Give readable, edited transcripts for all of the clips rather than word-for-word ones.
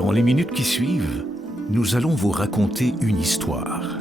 Dans les minutes qui suivent, nous allons vous raconter une histoire.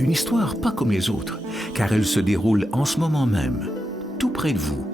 Une histoire pas comme les autres, car elle se déroule en ce moment même, tout près de vous,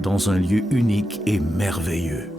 dans un lieu unique et merveilleux,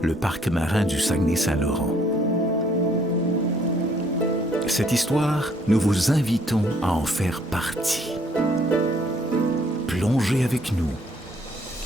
le parc marin du Saguenay-Saint-Laurent. Cette histoire, nous vous invitons à en faire partie. Plongez avec nous,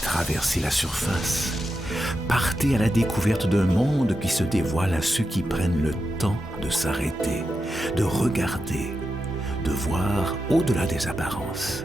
traversez la surface, partez à la découverte d'un monde qui se dévoile à ceux qui prennent le temps de s'arrêter, de regarder, de voir au-delà des apparences.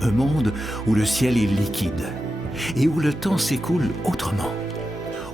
Un monde où le ciel est liquide et où le temps s'écoule autrement,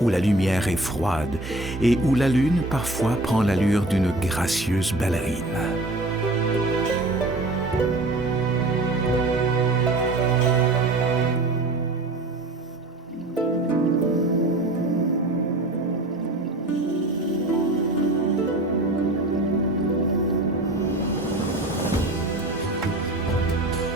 où la lumière est froide et où la lune parfois prend l'allure d'une gracieuse ballerine.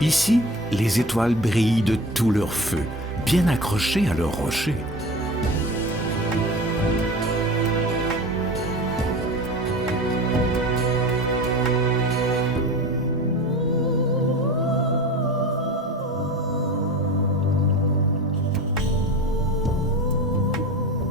Ici, les étoiles brillent de tout leur feu, bien accrochées à leurs rochers.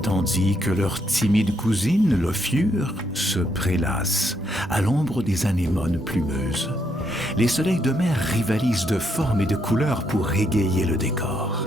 Tandis que leurs timides cousines, l'ophiure, se prélassent à l'ombre des anémones plumeuses. Les soleils de mer rivalisent de formes et de couleurs pour égayer le décor.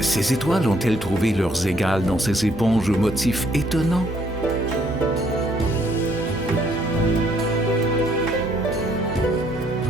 Ces étoiles ont-elles trouvé leurs égales dans ces éponges aux motifs étonnants?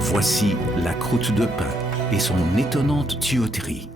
Voici la croûte de pain et son étonnante tuyauterie.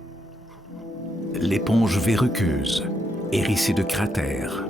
L'éponge verruqueuse, hérissée de cratères.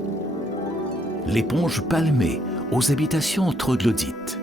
L'éponge palmée aux habitations troglodytes.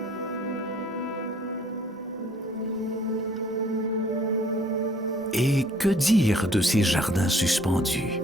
Et que dire de ces jardins suspendus?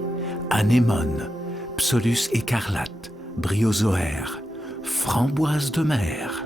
Anémones, psolus écarlate, bryozoaire, framboises de mer.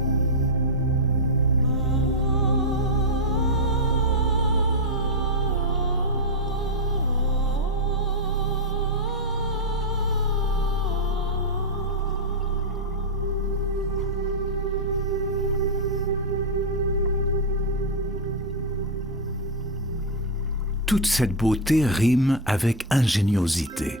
Toute cette beauté rime avec ingéniosité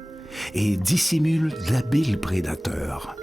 et dissimule d'habiles prédateurs.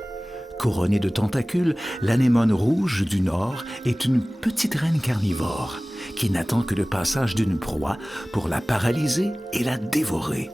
Couronnée de tentacules, l'anémone rouge du nord est une petite reine carnivore qui n'attend que le passage d'une proie pour la paralyser et la dévorer.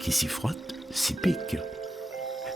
Qui s'y frotte, s'y pique.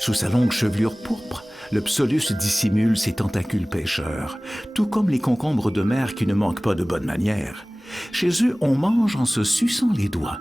Sous sa longue chevelure pourpre, le psolus dissimule ses tentacules pêcheurs, tout comme les concombres de mer qui ne manquent pas de bonnes manières. Chez eux, on mange en se suçant les doigts.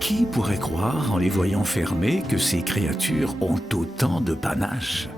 Qui pourrait croire, en les voyant fermés, que ces créatures ont autant de panache?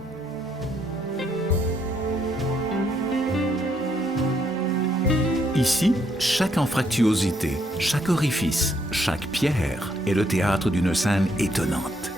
Ici, chaque anfractuosité, chaque orifice, chaque pierre est le théâtre d'une scène étonnante.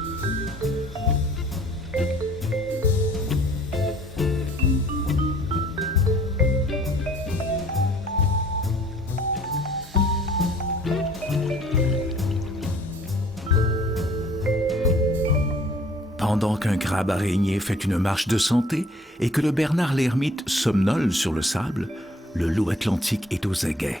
crabe araignée fait une marche de santé et que le Bernard l'ermite somnole sur le sable, le loup atlantique est aux aguets.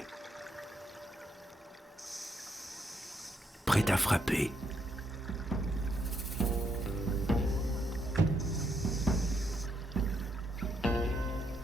Prêt à frapper.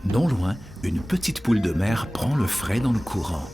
Non loin, une petite poule de mer prend le frais dans le courant,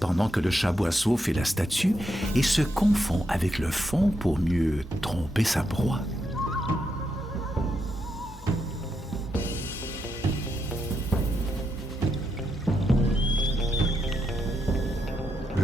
pendant que le chat-boisseau fait la statue et se confond avec le fond pour mieux tromper sa proie.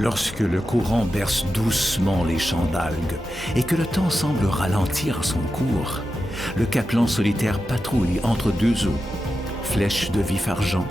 Lorsque le courant berce doucement les champs d'algues et que le temps semble ralentir son cours, le capelan solitaire patrouille entre deux eaux, flèche de vif argent,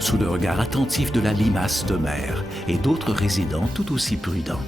sous le regard attentif de la limace de mer et d'autres résidents tout aussi prudents.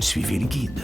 Suivez le guide.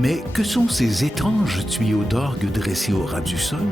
Mais que sont ces étranges tuyaux d'orgue dressés au ras du sol,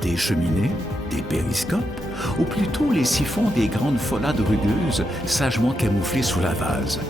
des cheminées, des périscopes, ou plutôt les siphons des grandes phollades rugueuses sagement camouflées sous la vase,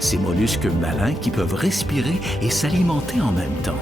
ces mollusques malins qui peuvent respirer et s'alimenter en même temps?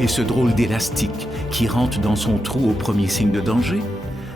Et ce drôle d'élastique qui rentre dans son trou au premier signe de danger?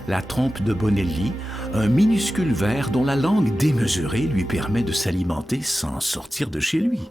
La trompe de Bonelli, un minuscule ver dont la langue démesurée lui permet de s'alimenter sans sortir de chez lui.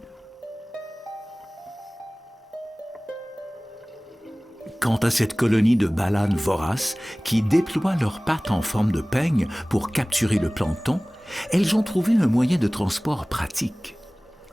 Quant à cette colonie de balanes voraces qui déploient leurs pattes en forme de peigne pour capturer le plancton, elles ont trouvé un moyen de transport pratique.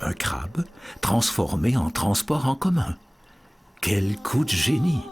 Un crabe transformé en transport en commun. Quel coup de génie!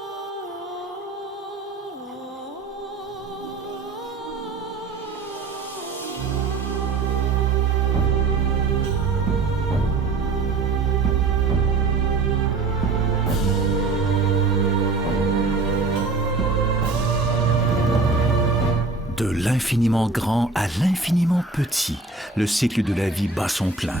De l'infiniment grand à l'infiniment petit, le cycle de la vie bat son plein,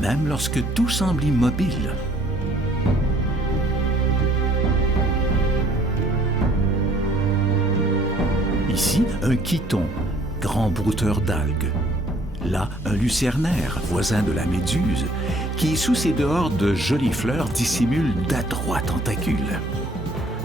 même lorsque tout semble immobile. Ici, un chiton, grand brouteur d'algues. Là, un lucernaire, voisin de la méduse, qui, sous ses dehors de jolies fleurs, dissimule d'adroits tentacules.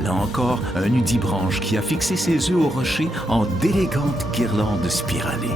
Là encore, un nudibranche qui a fixé ses œufs au rocher en d'élégantes guirlandes spiralées.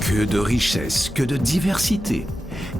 Que de richesse, que de diversité.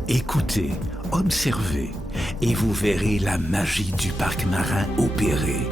Écoutez, observez, et vous verrez la magie du parc marin opérer.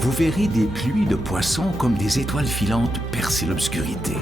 Vous verrez des pluies de poissons comme des étoiles filantes percer l'obscurité.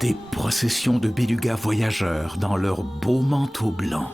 Des processions de bélugas voyageurs dans leurs beaux manteaux blancs.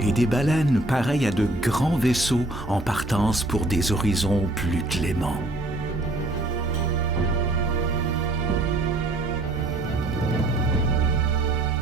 Et des baleines pareilles à de grands vaisseaux en partance pour des horizons plus cléments.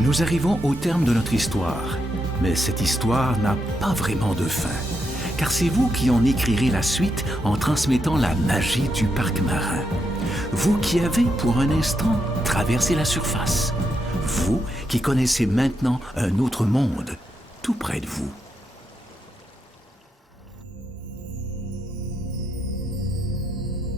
Nous arrivons au terme de notre histoire, mais cette histoire n'a pas vraiment de fin, car c'est vous qui en écrirez la suite en transmettant la magie du parc marin. Vous qui avez, pour un instant, traversé la surface. Vous qui connaissez maintenant un autre monde, tout près de vous.